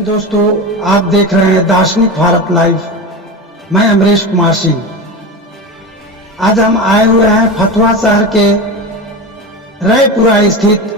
हैं दोस्तों, आप देख रहे हैं दार्शनिक भारत लाइव। मैं अमरीश कुमार सिंह। आज हम आए हुए हैं फतुहा शहर के रायपुरा स्थित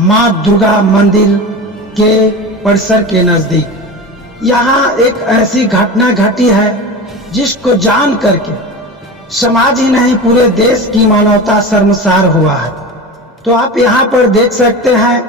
मां दुर्गा मंदिर के परिसर के नजदीक। यहाँ एक ऐसी घटना घटी है जिसको जान करके समाज ही नहीं पूरे देश की मानवता शर्मसार हुआ है। तो आप यहाँ पर देख सकते हैं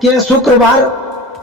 कि शुक्रवार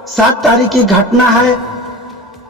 7 तारीख की घटना है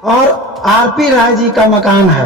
और आरपी राय जी का मकान है।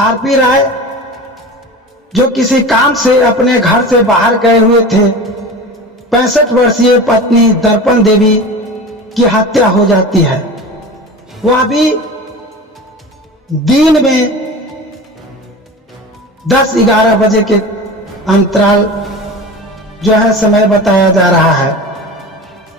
आरपी राय जो किसी काम से अपने घर से बाहर गए हुए थे, 65 वर्षीय पत्नी दर्पण देवी की हत्या हो जाती है। वह भी दिन में 10-11 बजे के अंतराल जो है समय बताया जा रहा है।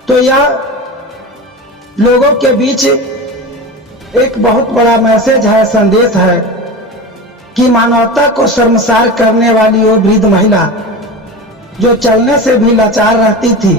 तो यह लोगों के बीच एक बहुत बड़ा मैसेज है, संदेश है कि मानवता को शर्मसार करने वाली वो वृद्ध महिला जो चलने से भी लाचार रहती थी,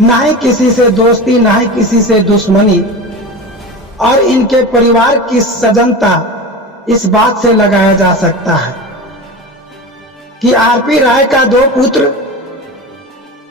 ना ही किसी से दोस्ती ना ही किसी से दुश्मनी, और इनके परिवार की सजनता इस बात से लगाया जा सकता है कि आरपी राय का 2 पुत्र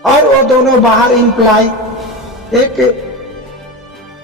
और वो दोनों बाहर एम्प्लॉय एक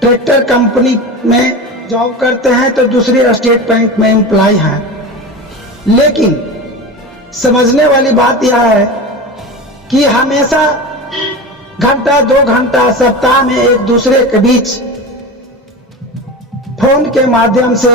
ट्रैक्टर कंपनी में जॉब करते हैं तो दूसरी स्टेट बैंक में एम्प्लॉय हैं। लेकिन समझने वाली बात यह है कि हमेशा घंटा 2 घंटा सप्ताह में एक दूसरे के बीच फोन के माध्यम से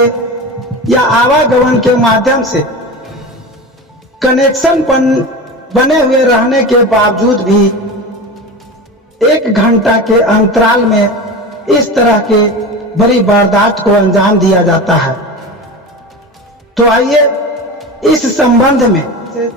या आवागमन के माध्यम से कनेक्शन बने हुए रहने के बावजूद भी 1 घंटा के अंतराल में इस तरह के बड़ी वारदात को अंजाम दिया जाता है। तो आइए इस संबंध में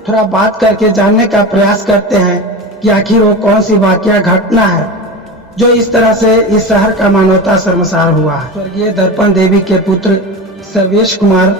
थोड़ा बात करके जानने का प्रयास करते हैं कि आखिर वो कौन सी वाकया घटना है जो इस तरह से इस शहर का मानवता शर्मसार हुआ है। स्वर्गीय दर्पण देवी के पुत्र सर्वेश कुमार,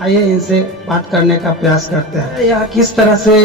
आइए इनसे बात करने का प्रयास करते हैं। यह किस तरह से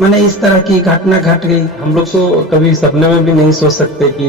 मैंने इस तरह की घटना घट गई? हम लोग तो कभी सपने में भी नहीं सोच सकते कि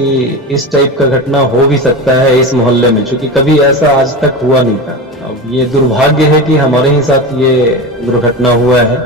इस टाइप का घटना हो भी सकता है इस मोहल्ले में, क्योंकि कभी ऐसा आज तक हुआ नहीं था। अब ये दुर्भाग्य है कि हमारे ही साथ ये दुर्घटना हुआ है,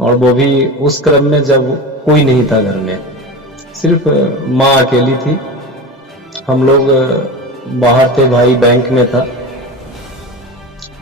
और वो भी उस क्रम में जब कोई नहीं था घर में, सिर्फ माँ अकेली थी। हम लोग बाहर थे, भाई बैंक में था,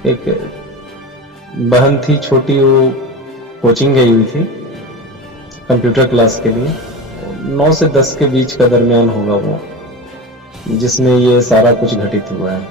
एक बहन थी छोटी, वो कोचिंग गई हुई थी कंप्यूटर क्लास के लिए। 9 से 10 के बीच का दरमियान होगा वो, जिसमें ये सारा कुछ घटित हुआ है।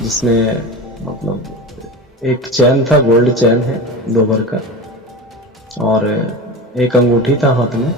जिसमें मतलब एक चैन था, गोल्ड चैन है 2 भर का, और एक अंगूठी था हाथ में,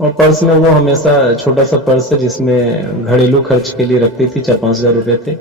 और पर्स में वो हमेशा छोटा सा पर्स है जिसमें घरेलू खर्च के लिए रखती थी। 4-5 हजार रुपए थे।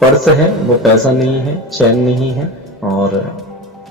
पर्स है, वो पैसा नहीं है, चैन नहीं है और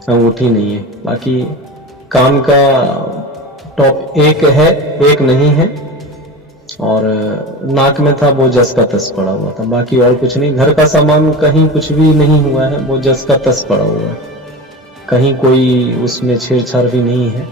अंगूठी नहीं है। बाकी कान का टॉप एक है, एक नहीं है, और नाक में था वो जस का तस पड़ा हुआ था। बाकी और कुछ नहीं। घर का सामान कहीं कुछ भी नहीं हुआ है, वो जस का तस पड़ा हुआ है, कहीं कोई उसमें छेड़छाड़ भी नहीं है।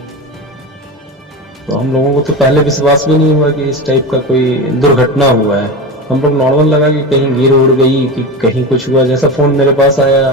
तो हम लोगों को तो पहले विश्वास भी नहीं हुआ कि इस टाइप का कोई दुर्घटना हुआ है। हम लोग नॉर्मल लगा कि कहीं गिर उड़ गई, कि कहीं कुछ हुआ। जैसा फोन मेरे पास आया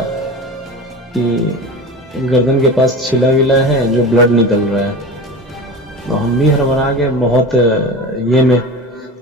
कि गर्दन के पास छिला विला है जो ब्लड निकल रहा है, तो हम भी हड़बड़ा गए बहुत। ये में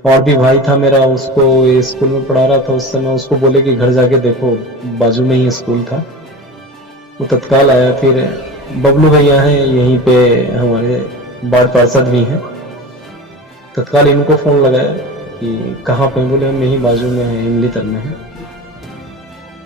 और भी भाई था मेरा, उसको स्कूल में पढ़ा रहा था उस समय, उसको बोले कि घर जाके देखो, बाजू में ही स्कूल था। वो तत्काल आया। फिर बबलू भैया हैं यहीं पे, हमारे वार्ड पार्षद भी हैं, तत्काल इनको फोन लगाया कि कहाँ पे? बोले हम यहीं बाजू में है, इमली तर में है।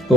तो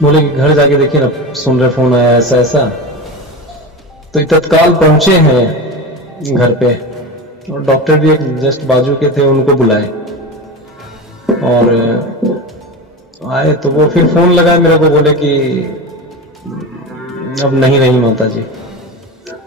बोले कि घर जाके देखिए ना, सुन रहे फोन आया ऐसा ऐसा। तो तत्काल पहुंचे हैं घर पे, और डॉक्टर भी एक जस्ट बाजू के थे, उनको बुलाए और आए। तो वो फिर फोन लगाए मेरे को, बोले कि अब नहीं रही माता जी।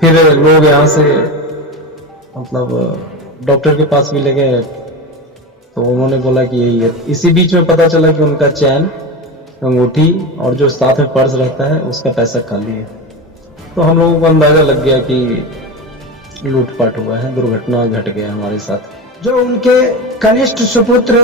फिर लोग यहाँ से मतलब डॉक्टर के पास भी ले गए, तो उन्होंने बोला कि यही है। इसी बीच में पता चला कि उनका चैन, अंगूठी और जो साथ में पर्स रहता है उसका पैसा खाली है। तो हम लोगों को अंदाजा लग गया कि लूटपाट हुआ है, दुर्घटना घट गया हमारे साथ। जो उनके कनिष्ठ सुपुत्र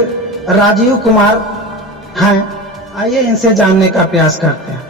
राजीव कुमार हैं, आइए इनसे जानने का प्रयास करते हैं।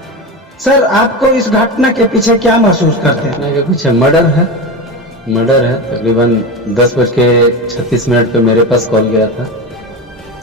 सर, आपको इस घटना के पीछे क्या महसूस करते हैं? घटना के पीछे मर्डर है। तकरीबन 10:36 पे मेरे पास कॉल गया था।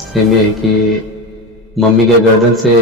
सेम यही कि मम्मी के गर्दन से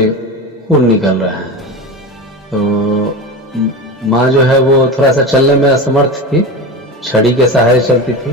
खून निकल रहा है। तो माँ जो है वो थोड़ा सा चलने में असमर्थ थी, छड़ी के सहारे चलती थी।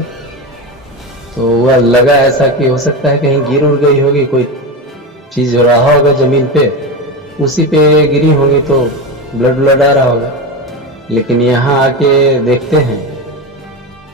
तो वह लगा ऐसा कि हो सकता है कहीं गिर उड़ गई होगी, कोई चीज हो रहा होगा जमीन पे, उसी पे गिरी होगी तो ब्लड आ रहा होगा। लेकिन यहाँ आके देखते हैं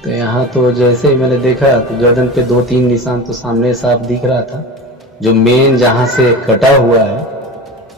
तो यहाँ तो जैसे ही मैंने देखा तो गर्दन पे 2-3 निशान तो सामने साफ दिख रहा था। जो मेन जहाँ से कटा हुआ है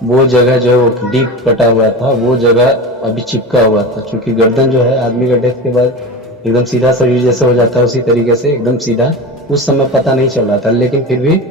वो जगह जो है वो डीप कटा हुआ था, वो जगह अभी चिपका हुआ था। क्योंकि गर्दन जो है आदमी का डेथ के बाद एकदम सीधा शरीर जैसे हो जाता है, उसी तरीके से एकदम सीधा उस समय पता नहीं चल रहा था। लेकिन फिर भी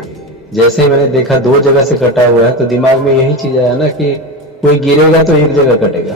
जैसे ही मैंने देखा 2 जगह से कटा हुआ है तो दिमाग में यही चीज आया ना कि कोई गिरेगा तो एक जगह कटेगा,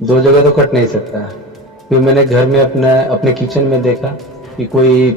2 जगह तो कट नहीं सकता है। फिर मैंने घर में अपने किचन में देखा कि कोई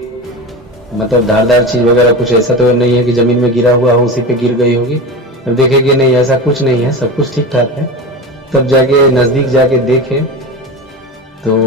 मतलब धारदार चीज वगैरह कुछ ऐसा तो नहीं है कि जमीन में गिरा हुआ हो उसी पे गिर गई होगी। अब देखे कि नहीं, ऐसा कुछ नहीं है, सब कुछ ठीक ठाक है। तब जाके नजदीक जाके देखे तो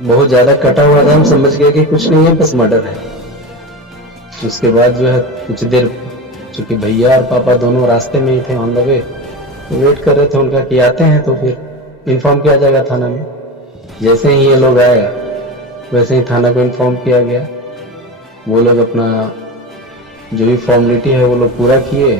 बहुत ज्यादा कटा हुआ था। हम समझ गए कि कुछ नहीं है, बस मर्डर है। उसके बाद जो है कुछ देर, चूंकि भैया और पापा दोनों रास्ते में ही थे, ऑन द वे, तो वेट कर रहे थे उनका कि आते हैं तो फिर इन्फॉर्म किया जाएगा थाना में। जैसे ही ये लोग आए वैसे ही थाना को इन्फॉर्म किया गया। वो लोग अपना जो भी फॉर्मेलिटी है वो लोग पूरा किए।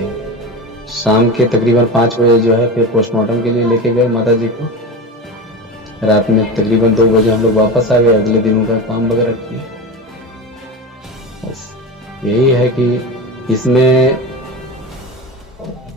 शाम के तकरीबन 5 बजे जो है फिर पोस्टमार्टम के लिए लेके गए माता जी को। रात में तकरीबन 2 बजे हम लोग वापस आ गए। अगले दिन उनका काम वगैरह किए। बस यही है कि इसमें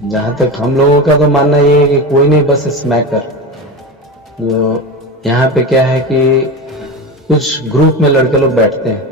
जहां तक हम लोगों का तो मानना ये है कि कोई नहीं, बस स्मैकर। जो यहाँ पे क्या है कि कुछ ग्रुप में लड़के लोग बैठते हैं,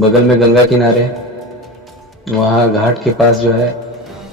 बगल में गंगा किनारे, वहाँ घाट के पास जो है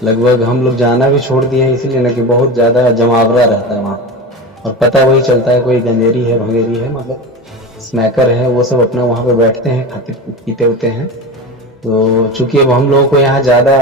लगभग हम लोग जाना भी छोड़ दिए हैं इसलिए ना कि बहुत ज्यादा जमावड़ा रहता है वहाँ, और पता वही चलता है कोई गंजेरी है, भंगेरी है, मतलब स्मैकर है, वो सब अपना वहाँ पे बैठते हैं, खाते पीते होते हैं। तो चूंकि अब हम लोगों को यहाँ ज्यादा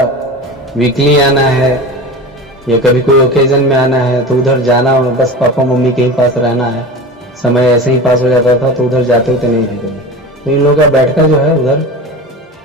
वीकली आना है या कभी कोई ओकेजन में आना है तो उधर जाना, बस पापा मम्मी के ही पास रहना है, समय ऐसे ही पास हो जाता था तो उधर जाते होते नहीं थे कभी। तो इन लोगों का बैठका जो है उधर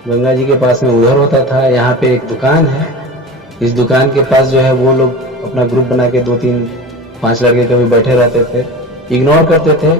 गंगा जी के पास में उधर होता था। यहाँ पे एक दुकान है, इस दुकान के पास जो है वो लोग अपना ग्रुप बना के 2-3-5 लड़के कभी बैठे रहते थे, इग्नोर करते थे।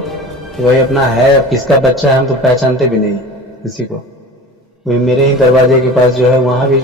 वही अपना है, किसका बच्चा है हम तो पहचानते भी नहीं किसी को। वही मेरे ही दरवाजे के पास जो है वहाँ भी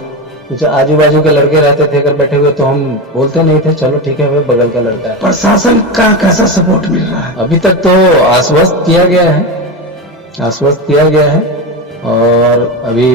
कुछ आजू बाजू के लड़के रहते थे, अगर बैठे हुए तो हम बोलते नहीं थे, चलो ठीक है भाई बगल का लड़का है। प्रशासन का कैसा सपोर्ट मिल रहा है? अभी तक तो आश्वस्त किया गया है, और अभी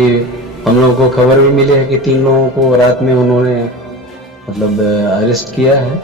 हम लोगों को खबर भी मिली है कि 3 लोगों को रात में उन्होंने मतलब अरेस्ट किया है,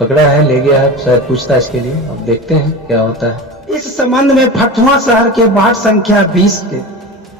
पकड़ा है, ले गया है शायद पूछताछ के लिए। अब देखते हैं क्या होता है। इस संबंध में फतुहा शहर के वार्ड संख्या 20 के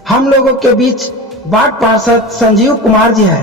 हम लोगों के बीच वार्ड पार्षद संजीव कुमार जी है।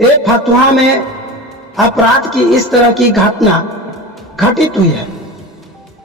एक फतुहा में अपराध की इस तरह की घटना घटित हुई है,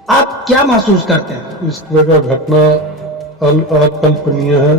आप क्या महसूस करते हैं? इस तरह का घटना अकल्पनीय है।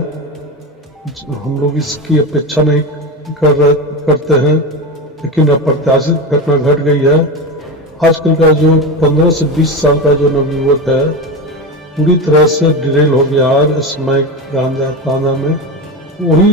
हम लोग इसकी अपेक्षा नहीं करते हैं, लेकिन अप्रत्याशित घटना घट गई है। आजकल का जो 15 से 20 साल का जो नवयुवक है पूरी तरह से डिरेल हो गया है स्मैक गांजा में, वही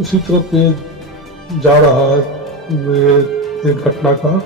उसी तरफ जा रहा है घटना का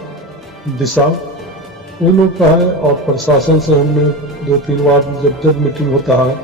दिशा वही लोग का है। और प्रशासन से हमने 2-3 बार जब मीटिंग होता है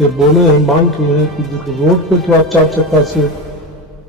ये बोले हैं, मांग किए हैं कि रोड पे तो आप 4 चक्का से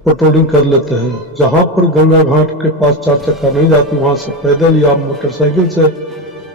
पेट्रोलिंग कर लेते हैं, जहां पर गंगा घाट के पास 4 चक्का नहीं जाती वहां से पैदल या मोटरसाइकिल से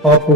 आप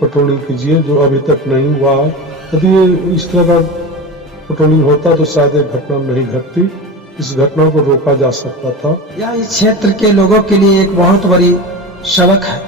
पेट्रोलिंग कीजिए, जो अभी तक नहीं हुआ है। यदि इस तरह का पेट्रोलिंग होता तो शायद ये घटना नहीं घटती, इस घटना को रोका जा सकता था। यह इस क्षेत्र के लोगों के लिए एक बहुत बड़ी सबक है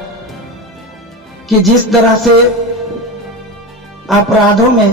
कि जिस तरह से अपराधों में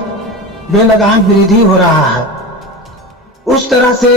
बेलगाम वृद्धि हो रहा है, उस तरह से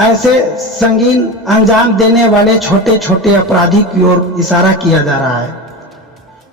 ऐसे संगीन अंजाम देने वाले छोटे छोटे अपराधी की ओर इशारा किया जा रहा है।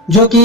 जो कि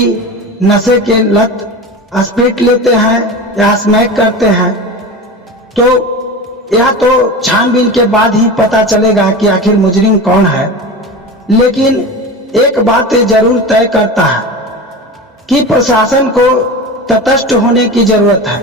नशे के लत स्प्रिट लेते हैं या स्मैक करते हैं, तो यह तो छानबीन के बाद ही पता चलेगा कि आखिर मुजरिम कौन है। लेकिन एक बात जरूर तय करता है कि प्रशासन को तटस्थ होने की जरूरत है,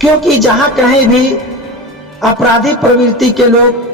क्योंकि जहां कहीं भी अपराधी प्रवृत्ति के लोग,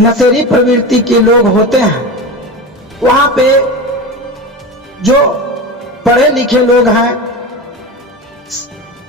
नशेड़ी प्रवृत्ति के लोग होते हैं, वहां पे जो पढ़े लिखे लोग हैं,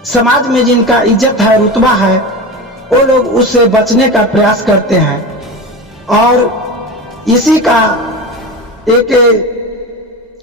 समाज में जिनका इज्जत है, रुतबा है, वो लोग उससे बचने का प्रयास करते हैं। और इसी का एक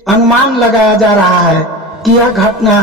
अनुमान लगाया जा रहा है कि यह घटना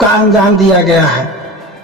का अंजाम दिया गया है।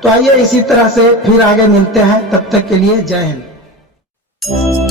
तो आइए इसी तरह से फिर आगे मिलते हैं, तब तक के लिए जय हिंद।